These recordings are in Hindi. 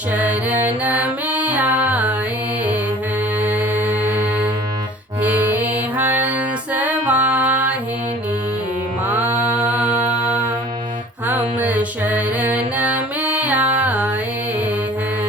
शरण में आए हैं। हे हंस वाहिनी माँ, हम शरण में आए हैं।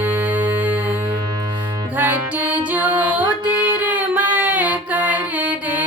घट ज्योतिर्मय कर दे,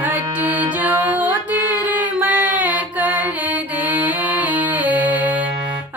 घट ज्योतिर्मय कर दे,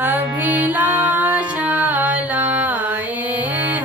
अभिलाषा लाए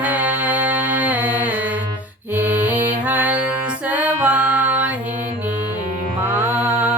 हैं। हे हंस वाहिनी माँ,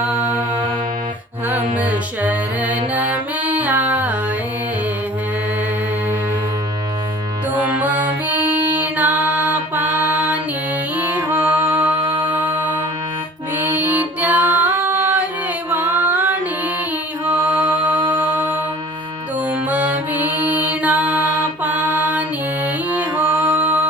हम शरण में आए हैं। तुम वीणा पानी हो, विद्या और वाणी हो। तुम वीणा पानी हो,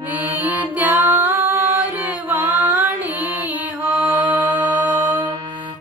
विद्या और वाणी हो।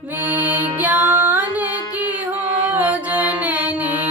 विज्ञान की हो जननी,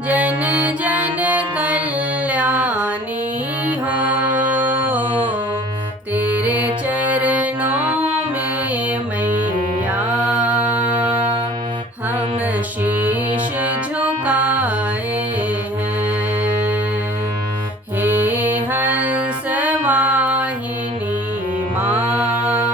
जन जन कल्याणी हो। तेरे चरणों में मैया, हम शीश झुकाए हैं। हे हंस वाहिनी माँ,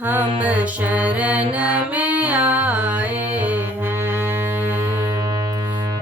हम शरण में आए हैं।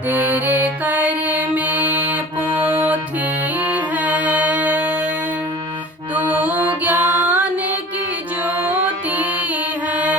तेरे कर में पोथी है, तू ज्ञान की ज्योति है।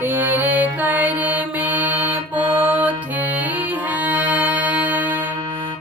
तेरे कर में पोथी है,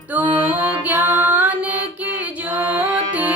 तू ज्ञान की ज्योति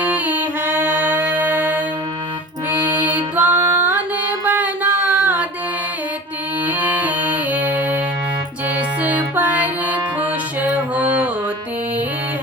है। विद्वान बना देती, जिस पर खुश होती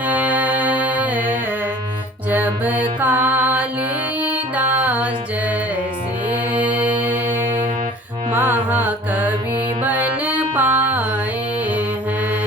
है। जब कालिदास जैसे महाकवि बन पाए हैं।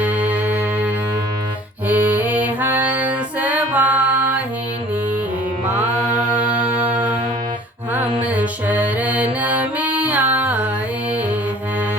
हे हंस वाहिनी माँ, हम शरण में आए हैं।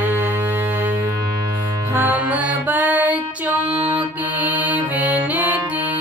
हम बच्चों की विनती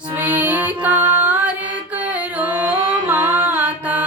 स्वीकार करो माता।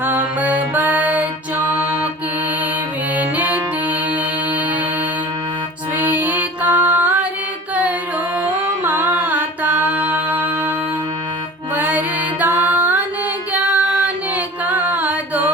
हम बच्चों की विनती स्वीकार करो माता। वरदान ज्ञान का दो,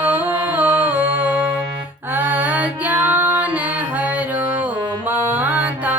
अज्ञान हरो माता।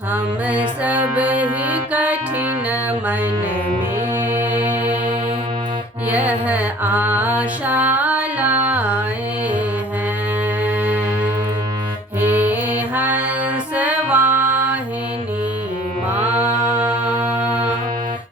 हम सब ही कठिन मन में यह आशा लाए हैं। हे हंस वाहिनी माँ,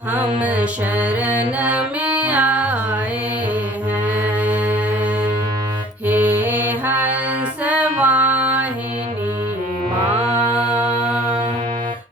हम शरण में आए हैं। हे हंस वाहिनी माँ,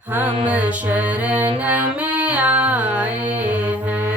हम शरण में आए हैं।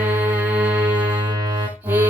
हे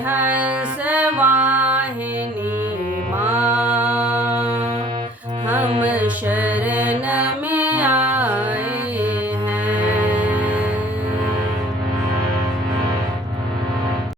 हंस वाहिनी